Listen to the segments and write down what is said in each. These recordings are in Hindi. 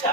अच्छा,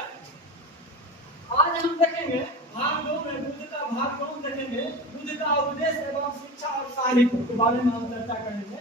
आज हम देखेंगे भाग 2 में बुद्ध का भाग 2 देखेंगे, बुद्ध का उपदेश एवं शिक्षा और साहित्य के बारे में हम चर्चा करेंगे।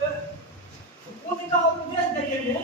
तो बुद्ध का उपदेश देखेंगे।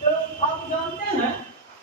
तो आप जानते हैं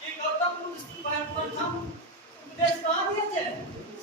कि गौतम बुद्ध प्रथम उपदेश कहाँ दिए थे?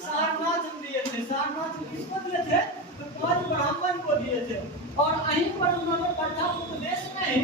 सारनाथ में दिए थे। सारनाथ किसको दिए थे? तो 5 ब्राह्मण को दिए थे। और यहीं पर उन्होंने प्रथम उपदेश में ही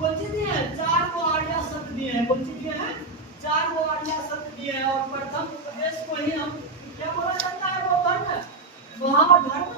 कौन सी दिए हैं? 4 को आर्य सत्य दिए हैं। कौन सी दिए हैं? 4 को आर्य सत्य दिए हैं। और प्रथम उपदेश को ही हम क्या बोला जाता है? वो धर्म महाधर्म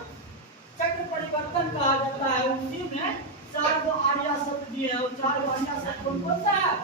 चक्र परिवर्तन कहा जाता है। उसी में 4 को आर्य सत्य दिए हैं। और 4 को आर्य सत्य कौन कौन सा है?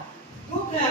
दुख है,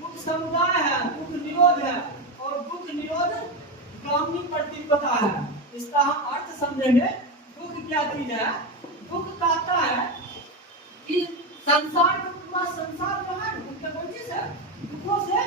दुख समुदाय है, दुख निरोध है और दुख निरोध गामी प्रतिपदा है। इसका हम अर्थ समझेंगे। दुख क्या चीज है? दुख कहता है कि संसार का पूरा संसार जो है उनके कौन चीज है? दुखों से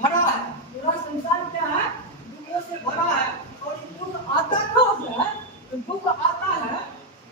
भरा है। पूरा संसार क्या है? दुखों से भरा है। और ये दुख आता कहाँ से है? तो दुख आता है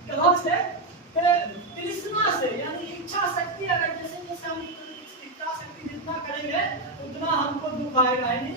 कहाँ से? तृष्णा से, यानी इच्छा शक्ति। अगर जैसे जैसे हम इच्छा शक्ति जितना करेंगे उतना हमको दुख आएगा। यानी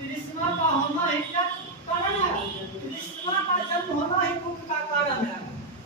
तृष्णा का होना ही क्या कारण है? तृष्णा का जन्म होना ही दुख का कारण है।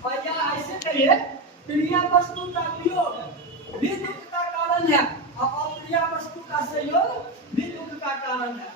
और या ऐसे कहिए प्रिय वस्तु का वियोग भी दुख का कारण है और अप्रिय वस्तु का संयोग भी दुख का कारण है।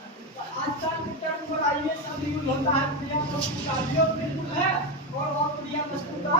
आजकल के टर्म पर आइए सब यूज होता है। प्रिय वस्तु का वियोग भी दुख है और अप्रिय वस्तु का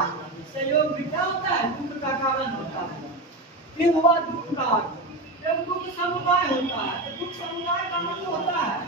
संयोग भी क्या होता है? दुख का कारण होता है। फिर हुआ दुख का अर्थ। जब दुख समुदाय होता है तो दुख समुदाय का मतलब होता है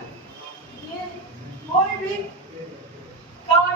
कि कोई भी काम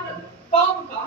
का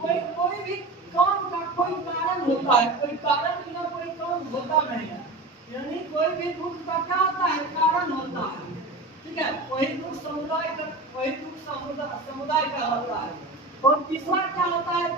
कोई भी काम का कोई कारण होता है। कोई कारण बिना कोई काम होता नहीं है। यानी कोई भी दुख का क्या होता है? कारण होता है। ठीक है, वही दुख समुदाय का होता है। और तीसरा क्या होता है?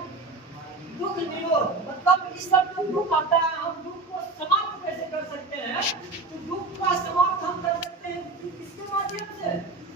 दुख निरोध। मतलब इस सब जो दुख आता है हम दुख को समाप्त कैसे कर सकते हैं? तो दुख का समाप्त हम कर सकते हैं किसके माध्यम से?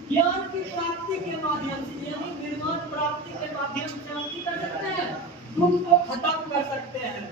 ज्ञान की प्राप्ति के माध्यम से, यानी निर्माण प्राप्ति के माध्यम से हम क्या कर सकते हैं? दुख को खत्म कर सकते हैं।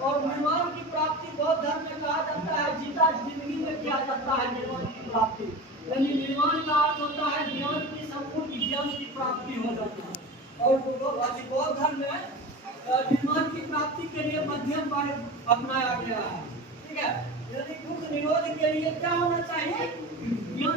और निर्माण की प्राप्ति बौद्ध धर्म में कहा जाता है जीता जिंदगी में किया जाता है निर्माण की प्राप्ति। यानी निर्माण का अर्थ होता है ज्ञान की संपूर्ण ज्ञान की प्राप्ति हो जाता है। और बौद्ध धर्म में निर्माण की प्राप्ति के लिए मध्यम मार्ग अपनाया गया है। ठीक है, यानी दुख निरोध के लिए क्या होना चाहिए?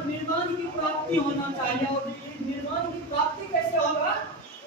निर्माण की प्राप्ति होना चाहिए। और निर्माण की प्राप्ति कैसे होगा?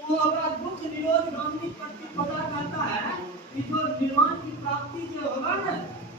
वो होगा दुख निरोध गामी प्रतिपदा कहता है कि जो निर्माण की प्राप्ति जो होगा ना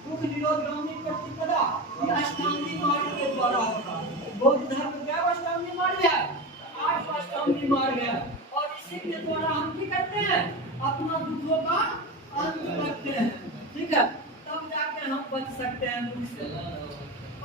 दुख निरोध गामी प्रतिपदा ये अष्टांगी मार्ग के द्वारा होगा। बौद्ध धर्म क्या अष्टांगी मार्ग है? 8 अष्टांगी मार्ग है। और इसी के द्वारा हम क्या करते हैं? अपना दुखों का अंत करते हैं। ठीक है, तब जाके हम बच सकते हैं दुख से।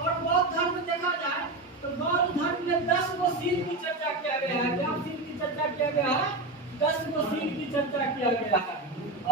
और बौद्ध धर्म देखा जाए तो बौद्ध धर्म में 10 गो सील की चर्चा किया गया है। क्या सील की चर्चा किया गया है? 10 गो सील की चर्चा किया गया है।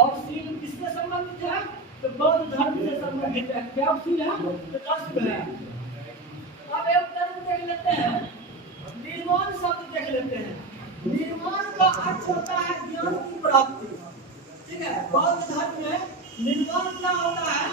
और सील किससे संबंधित है? तो बौद्ध धर्म से संबंधित है। क्या सील है? तो 10 गो है। अब एक धर्म देख लेते हैं, निर्माण शब्द देख लेते हैं। निर्माण का अर्थ होता है ज्ञान की प्राप्ति। ठीक है, बौद्ध धर्म में निर्माण क्या होता है?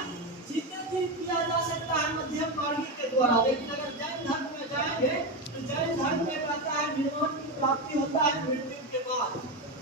जितने भी किया जा सकता है मध्यम मार्ग के द्वारा। लेकिन अगर जैन धर्म में जाएंगे तो जैन धर्म में कहता है निर्माण की प्राप्ति होता है मृत्यु के बाद।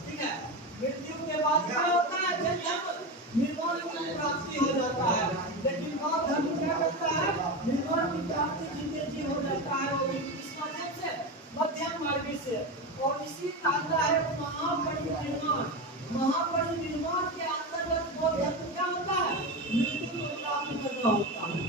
ठीक है, मृत्यु के बाद क्या होता है? जैन धर्म निर्माण की प्राप्ति हो जाता है। लेकिन बौद्ध धर्म क्या करता है? निर्माण की प्राप्ति जितने जी हो जाता है वो इस माध्यम से मध्यम मार्ग से। और इसी कहता है महापरिनिर्वाण। महापरिनिर्वाण के अंतर्गत बौद्ध धर्म क्या होता है? मृत्यु को प्राप्त करना होता है।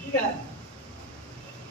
ठीक है,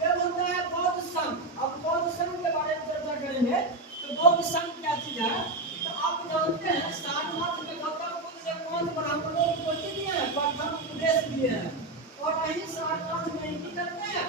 ये होता है बौद्ध संघ। अब बौद्ध संघ के बारे में चर्चा करेंगे। तो बौद्ध संघ क्या चीज है? तो आप जानते हैं सारनाथ में गौतम बुद्ध ने 5 ब्राह्मणों को दिए हैं, प्रथम उपदेश दिए हैं। और यही सारनाथ में ही करते हैं,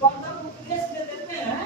प्रथम उपदेश दे देते हैं।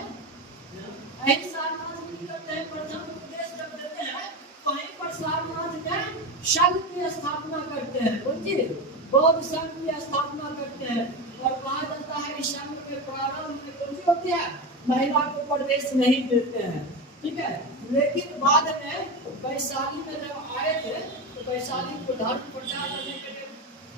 यही सारनाथ में करते हैं, प्रथम उपदेश जब देते हैं तो वहीं पर सारनाथ में संघ की स्थापना करते हैं। बुझिए, बौद्ध संघ की स्थापना करते हैं। और कहा जाता है इस संघ के प्रारंभ में कौन सी होती है? महिला को प्रवेश नहीं देते हैं। ठीक है, लेकिन बाद में वैशाली में जब आए थे तो वैशाली को धर्म प्रचार करने के लिए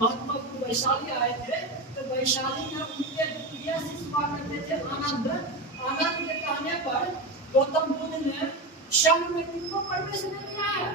महात्मा को वैशाली आए थे। तो वैशाली में उनके प्रिय आनंद के कहने पर गौतम बुद्ध ने संघ में किनको प्रवेश दे दिया है?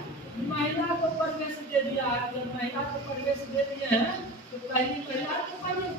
महिला को प्रवेश दे दिया है। जब महिला को प्रवेश दे दिए हैं तो पहली महिला तो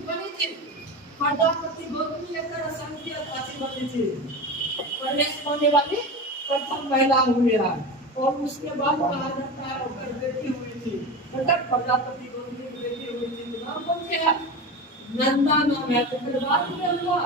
बनी थी प्रजापति गौतमी एक संघ की अध्यक्ष बनी थी, प्रवेश होने वाली प्रथम महिला हुई है। और उसके बाद कहा जाता है और बेटी हुई थी, मतलब प्रजापति गौतमी की बेटी हुई थी। नाम कौन है? नंदा नाम है। तकर बाद में हुआ,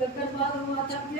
तकर बाद हुआ था कि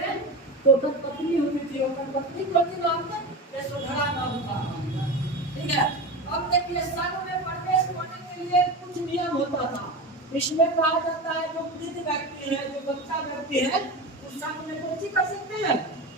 तो पत्नी हुई थी, और पत्नी को नाम था यशोधरा नाम था। ठीक है। अब देखिए संघ में प्रवेश होने के लिए कुछ नियम होता था। इसमें कहा जाता है जो वृद्ध व्यक्ति है, जो बच्चा व्यक्ति है, उस संघ में कौन सी कर सकते हैं?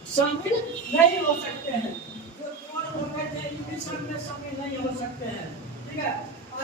शामिल नहीं हो सकते हैं। जो चोर हो गए थे इनके संघ में शामिल नहीं हो सकते हैं। ठीक है।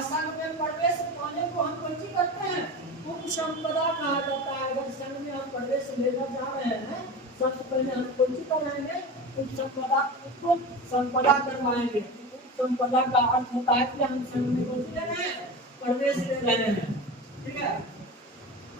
संघ में प्रवेश पाने को हम कौन सी करते हैं? उपसंपदा कहा जाता है। अगर संघ में हम प्रवेश लेना चाह रहे हैं, सबसे पहले हम कौन सी कराएंगे? उपसंपदा करवाएंगे। उपसंपदा का अर्थ होता है कि हम संघ में कौन सी ले रहे हैं? प्रवेश ले रहे हैं। ठीक है।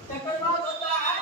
तकर बाद होता है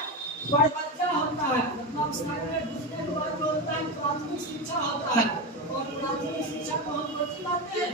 बच्चा होता है, मतलब संघ में घुसने के बाद जो होता है प्राथमिक शिक्षा होता है, और प्राथमिक शिक्षा को हम कौन सी कहते हैं?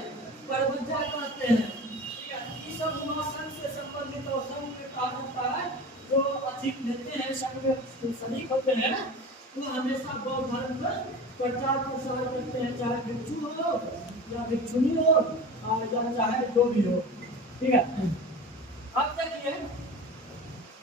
बच्चा कहते हैं। सब संघ से संबंधित और संघ में कहा जाता है जो अधिक लेते हैं, संघ में सैनिक होते हैं, वो हमेशा बौद्ध धर्म का प्रचार प्रसार करते हैं, चाहे भिक्षु हो या भिक्षुणी हो या चाहे जो भी हो। ठीक है। अब देखिए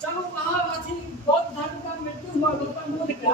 जब वहाँ अधिक बौद्ध धर्म का मृत्यु हुआ गौतम बुद्ध का,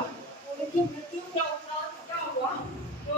उनकी मृत्यु का उपरांत क्या हुआ? तो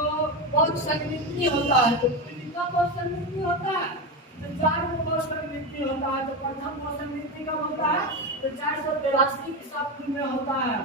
बौद्ध संगीति होता है। तो कितना बौद्ध संगीति होता है? तो 4 बौद्ध संगीति होता है। तो प्रथम बौद्ध संगीति कब होता है? तो 483 ईस्वी में होता है।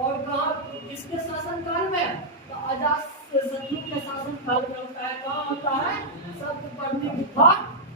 और कहाँ किसके शासन काल में? तो अजातशत्रु के शासन काल में होता है। कहाँ होता है? सप्तपर्णी गुफा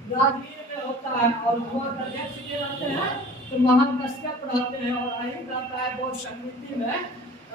राजगीर में होता है। और वहाँ अध्यक्ष के रहते हैं तो महाकश्यप रहते हैं। और यही रहता है बौद्ध संगीति में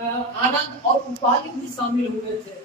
आनंद और उपाली भी शामिल हुए थे।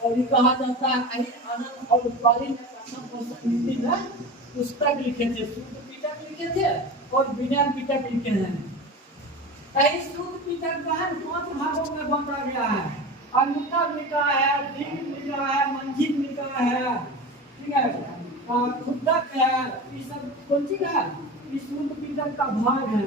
और ये कहा जाता है यही आनंद और उपाली ने प्रथम बौद्ध संगीति में पुस्तक लिखे थे, सूत्र पिटक लिखे थे और विनय पिटक लिखे हैं। यही सूत्र पिटक का 5 भागों में बांटा गया है। अंगुत्तर निकाय है, दीर्घ निकाय है, मंजिल निकाय है। ठीक है। खुद्दक है। ये सब कौन सी है? इस सूत्र पिटक का भाग है।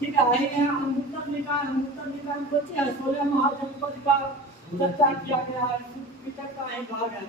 ठीक है। यही है अंगुत्तर निकाय। अंगुत्तर निकाय कौन सी है? 16 महाजनपद का चर्चा किया गया है। सूत्र पिटक का एक भाग है।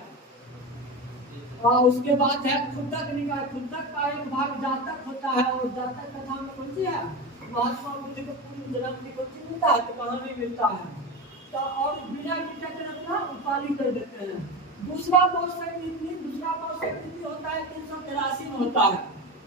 उसके बाद है खुद्दक निकाय। खुद्दक का एक भाग जातक होता है। और जातक कथा में कौन सी है? महात्मा बुद्ध को पूर्ण जन्म की कौन सी मिलता है? तो कहानी मिलता है। तो और बिना पिटक रखना उपाधि कर देते हैं। दूसरा बौद्ध संगीति होता है 383 में होता है।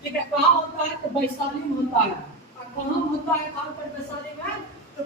ठीक है। कहाँ होता है? तो वैशाली में होता है। और कहाँ होता है? कहाँ पर? वैशाली में। तो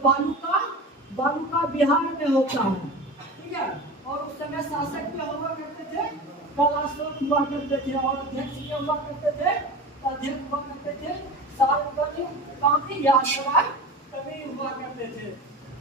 बालूका बिहार में होता है। ठीक है। और उस समय शासक पे हुआ करते थे कलाशोक हुआ करते थे, और अध्यक्ष के हुआ करते थे, अध्यक्ष हुआ करते थे काफी यात्रा कभी हुआ करते थे।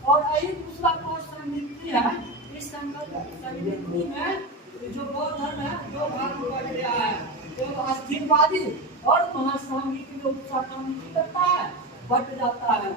और यही दूसरा बौद्ध संगीति है। इस संगीति में जो बौद्ध धर्म है दो भाग हुआ गया है। एक अस्थिरवादी और महासांगिक जो उपसांगिक करता है, बट जाता है।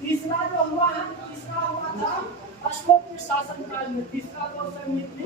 तीसरा जो हुआ है, तीसरा हुआ था अशोक के शासन काल में। तीसरा बौद्ध संगीति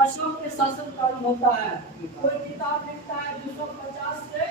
अशोक के शासन काल में होता है। कोई किताब लिखता है 250 से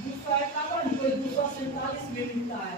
251, कोई 247 में लिखता है।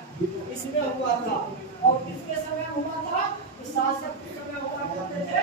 इसमें हुआ था। और किसके समय हुआ था? तो शासक के समय हुआ करते थे,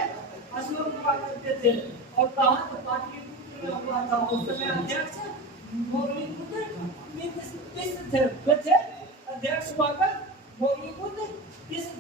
अशोक हुआ करते थे। और कहाँ? तो पाटलिपुत्र में हुआ था। उस समय अध्यक्ष मोगलीपुत्र थे। अध्यक्ष हुआ कर मोगलीपुत्र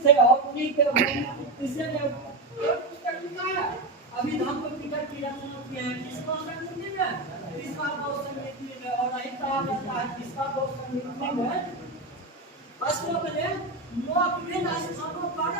थे। और उन्हीं के अभिधाम को पिटक की रचना की है। किस बौद्ध संगीति में? तीसरा बौद्ध संगीति में। और यही कहा जाता है तीसरा बौद्ध संगीति में अशोक ने 9 विभिन्न स्थानों पर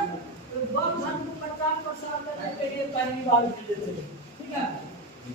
बौद्ध धर्म को प्रचार प्रसार करने के लिए पहली बार भेजे थे। ठीक है।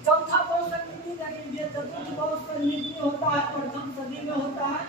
चौथा बौद्ध संगीति देखिए, चतुर्थ बौद्ध संगीति होता है प्रथम सदी में होता है।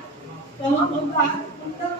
कहाँ होता है? कुंडल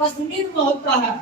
कश्मीर में होता है।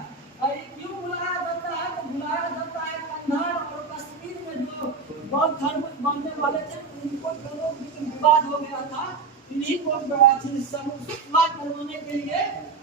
और क्यों बुलाया जाता है? तो बुलाया जाता है कंधार और कश्मीर में जो बौद्ध धर्म मानने वाले थे उनको दोनों विवाद हो गया था। इन्हीं को शुरुआत करवाने के लिए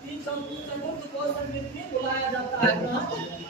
इन चतुर्थ कौशल मित्र बुलाया जाता है।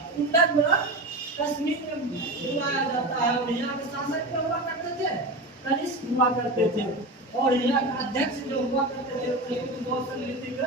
कुंडक में कश्मीर में बुलाया जाता है। और यहाँ के शासक क्या हुआ करते थे? कनिष्क हुआ करते थे। और यहाँ का अध्यक्ष जो हुआ करते थे चतुर्थ कौशल मित्र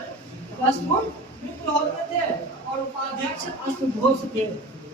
मित्र होते थे। और उपाध्यक्ष अष्टघोष थे।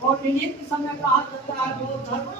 और इन्हीं के समय कहा जाता है बौद्ध धर्म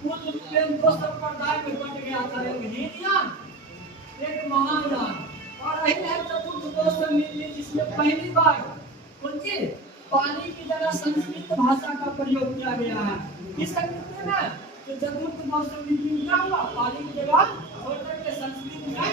पूर्ण रूप में दो संप्रदाय में बंट गया था, एक हीनयान एक महायान। और यही है चतुर्थ कौशल मित्र जिसमें पहली बार उनकी पाली की जगह संस्कृत भाषा का प्रयोग किया गया है। किस संस्कृत में? तो चतुर्थ कौशल मित्र क्या हुआ? पाली की जगह छोड़कर के संस्कृत में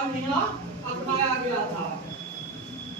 अब यहाँ अपनाया गया था।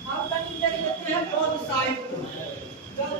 अब तक देख लेते हैं बौद्ध साहित्य।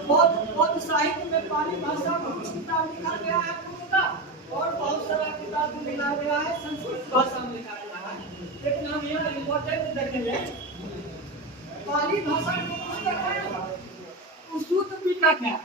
बौद्ध साहित्य में पाली भाषा में कुछ किताब लिखा गया है बुद्ध का, और बहुत सारा किताब लिखा गया है संस्कृत भाषा में लिखा गया है। लेकिन हम यहाँ इम्पोर्टेंट देखेंगे पाली भाषा में पुस्तक है सूत्र पिटक है।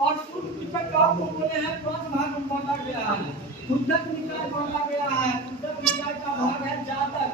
और सूत्र पिटक का आपको बोले हैं 5 भाग में बांटा गया है। कुंडक निकाय बांटा गया है। कुंडक निकाय का भाग है जातक।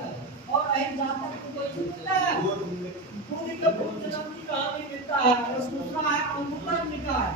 और यही जातक को कोई मिलता है बुद्ध के पूर्व जन्म की कहानी मिलता है। और दूसरा है अंगुत्तर निकाय।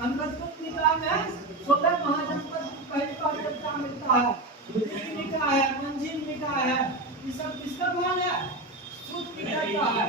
अंगुत्तर निकाय में 16 महाजनपद की पहली बार चर्चा मिलता है। दीघ निकाय है, मंजिल निकाय है। ये सब किसका भाग है? सूत्र पिटक का है।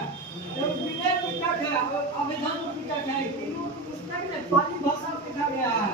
जब विनय पिटक है और अभिधान पिटक है, तीनों पुस्तक में पाली भाषा में लिखा गया है।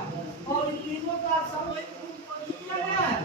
और इन तीनों का सामूहिक रूप में दिया गया है,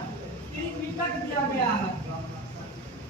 त्रिपिटक दिया गया है।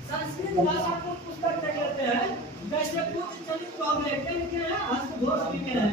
संस्कृत भाषा को पुस्तक देख लेते हैं। जैसे पूर्व चलित क्या लिखे हैं? हस्तघोष लिखे हैं।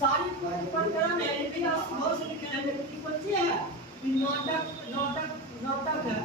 सारी प्रकरण है ये भी हस्तघोष लिखे हैं। लेकिन कौन सी है? नाटक है।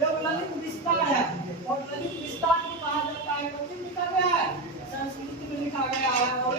जब ललित विस्तार है, और ललित विस्तार को कहा जाता है कौन सी लिखा गया है? संस्कृत में लिखा गया है। और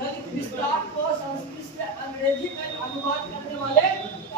ललित विस्तार को संस्कृत से अंग्रेजी में अनुवाद करने वाले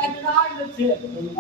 एडलार्ड थे।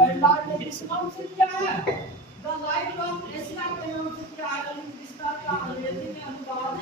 एडलार्ड ने किस नाम से किया है? द लाइट ऑफ एशिया के नाम से किया है। ललित विस्तार का अंग्रेजी में अनुवाद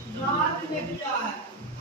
एडलार्ड ने किया है।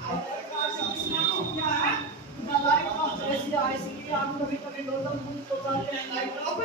एडलार्ड ने किस नाम से किया है? The light of Asia. इसलिए हम कभी गौतम बुद्ध को कहते हैं लाइट ऑफ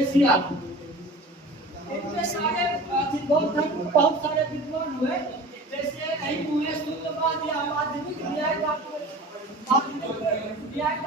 एशिया। इतने सारे बौद्ध धर्म के बहुत सारे विद्वान हुए। जैसे यही हुए सूत्रवाद या माध्यमिक न्याय का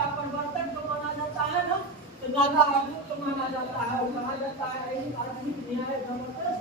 परिवर्तन को माना जाता है ना, तो नागार्जुन को माना जाता है। और कहा जाता है यही आधुनिक न्याय का मतलब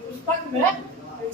पुस्तक में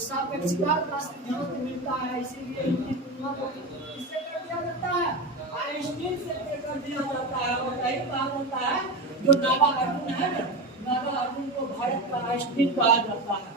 सापेक्षता का सिद्धांत मिलता है। इसीलिए इनकी तुलना को इससे कर दिया जाता है, आइंस्टीन से कर दिया जाता है। और यही कहा जाता है जो नागार्जुन है ना, नागार्जुन को भारत का आइंस्टीन कहा जाता है।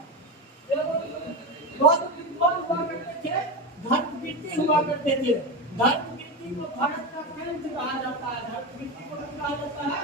बौद्ध विद्वान हुआ करते थे, धर्मकीर्ति हुआ करते थे। धर्मकीर्ति को भारत का ग्रंथ कहा जाता है। धर्मकीर्ति को कहा जाता है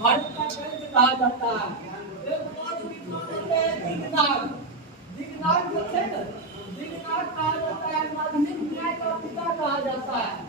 भारत का ग्रंथ कहा जाता है। एक बौद्ध विद्वान होते हैं दिगनाग। दिगनाग जो थे ना, दिगनाग कहा जाता है माध्यमिक न्याय का पिता कहा जाता है।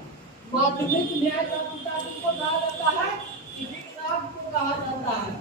माध्यमिक न्याय का पिता किसको कहा जाता है? दिगनाग को कहा जाता है।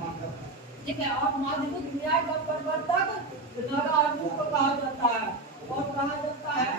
ठीक है। और माध्यमिक न्याय का प्रवर्तक नागार्जुन को कहा जाता है। और कहा जाता है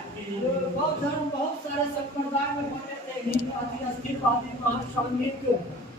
बौद्ध धर्म बहुत सारे संप्रदाय में बने थे। हिंदवादी, अस्थिरवादी, महासांघिक,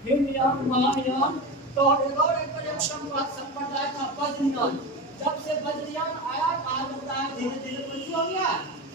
हीनयान, महायान। तो एक संप्रदाय था वज्रयान। जब से वज्रयान आया कहा जाता है धीरे धीरे कुछ हो गया,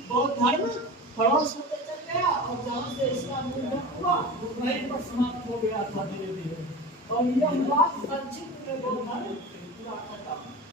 बौद्ध धर्म ह्रास होते चल गया। और जहाँ से इसका मूल हुआ वहीं पर समाप्त हो गया था धीरे धीरे। और यह बात संक्षिप्त में बौद्ध धर्म